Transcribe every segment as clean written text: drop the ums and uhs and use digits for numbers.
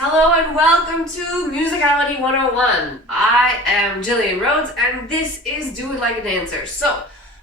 Hello and welcome to Musicality 101. I am Gillian Rhodes and this is Do It Like a Dancer. So,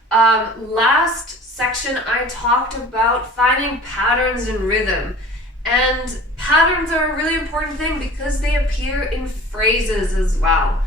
last section I talked about finding patterns in rhythm. And patterns are a really important thing because they appear in phrases as well.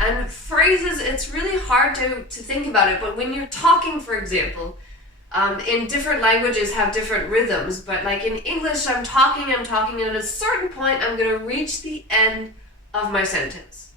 And phrases, it's really hard to think about it, but when you're talking, for example, in different languages have different rhythms, but like in English, I'm talking, and at a certain point, I'm going to reach the end of my sentence.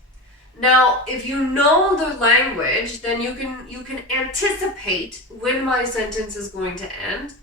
Now, if you know the language, then you can anticipate when my sentence is going to end.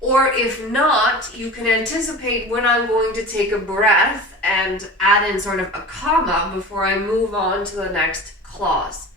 Or if not, you can anticipate when I'm going to take a breath and add in sort of a comma before I move on to the next clause.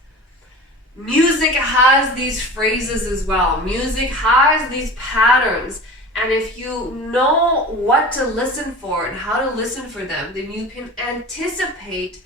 Music has these phrases as well. Music has these patterns. And if you know what to listen for and how to listen for them, then you can anticipate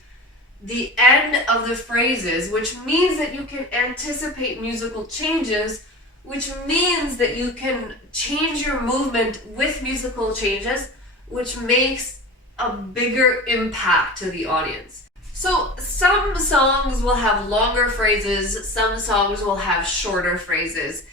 the end of the phrases, which means that you can anticipate musical changes, which means that you can change your movement with musical changes, which makes a bigger impact to the audience. So some songs will have longer phrases, some songs will have shorter phrases.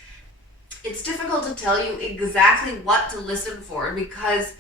It's difficult to tell you exactly what to listen for because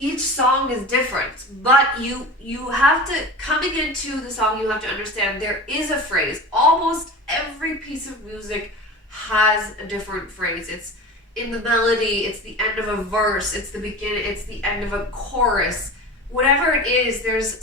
each song is different, but you have to, coming into the song, you have to understand there is a phrase. Almost every piece of music has a different phrase. It's in the melody, it's the end of a verse, it's the beginning, it's the end of a chorus. Whatever it is, there's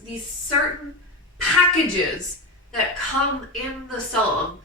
these certain packages that come in the song.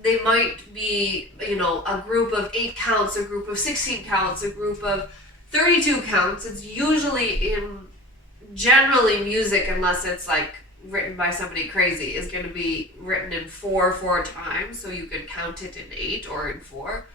They might be, a group of 8 counts, a group of 16 counts, a group of 32 counts. It's usually generally music, unless it's like written by somebody crazy, is going to be written in 4 times, so you can count it in 8 or in 4.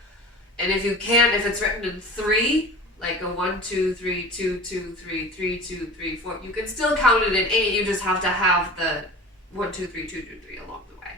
And if it's written in 3, like a 1, 2, 3, 2, 2, 3, 3, 2, 3, 4. You can still count it in 8. You just have to have the 1, 2, 3, 2, 2, 3 along the way.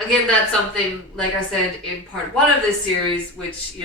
Again, that's something, like I said, in part 1 of this series, which,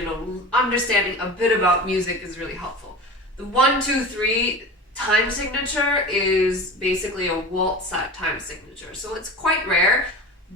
understanding a bit about music is really helpful. The 1, 2, 3 time signature is basically a waltz time signature. So it's quite rare,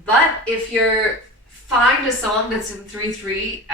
but if you find a song that's in 3/3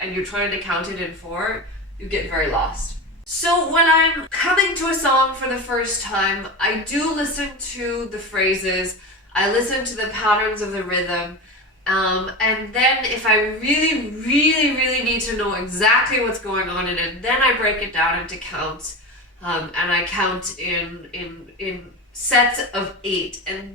and you're trying to count it in 4, you get very lost. So when I'm coming to a song for the first time, I do listen to the phrases, I listen to the patterns of the rhythm, and then if I really, really, really need to know exactly what's going on in it, then I break it down into counts, and I count in sets of 8, and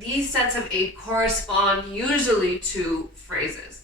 these sets of 8 correspond usually to phrases.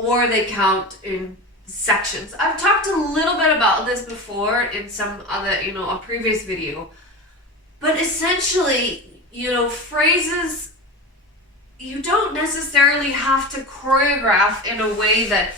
Or they count in sections. I've talked a little bit about this before in some other, a previous video. But essentially, phrases, you don't necessarily have to choreograph in a way that,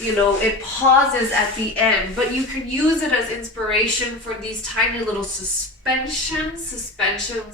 it pauses at the end. But you can use it as inspiration for these tiny little suspensions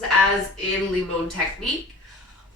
as in limon technique,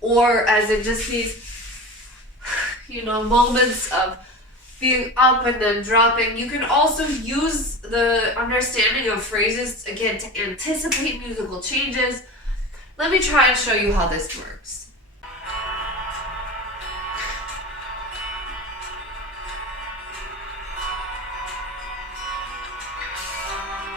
or as in just these moments of being up and then dropping. You can also use the understanding of phrases, again, to anticipate musical changes. Let me try and show you how this works.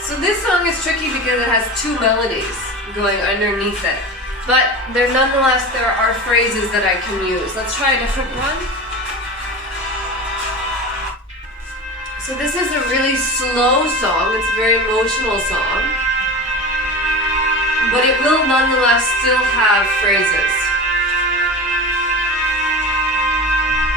So this song is tricky because it has 2 melodies going underneath it. But nonetheless, there are phrases that I can use. Let's try a different one. So this is a really slow song. It's a very emotional song. But it will nonetheless still have phrases.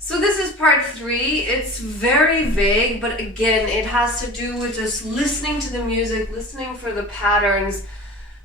So this is part 3. It's very vague, but again, it has to do with just listening to the music, listening for the patterns,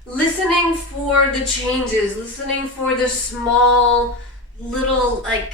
listening for the changes, listening for the small little like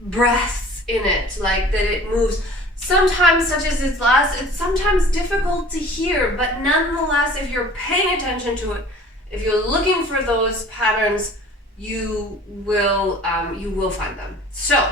breaths in it, like that it moves. Sometimes, such as its last, it's sometimes difficult to hear, but nonetheless, if you're paying attention to it, if you're looking for those patterns, you will find them. So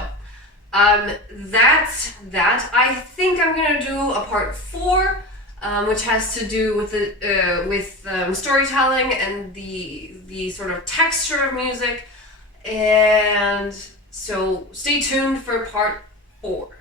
that's that. I think I'm gonna do a part 4, which has to do with the storytelling and the sort of texture of music, and so stay tuned for part 4.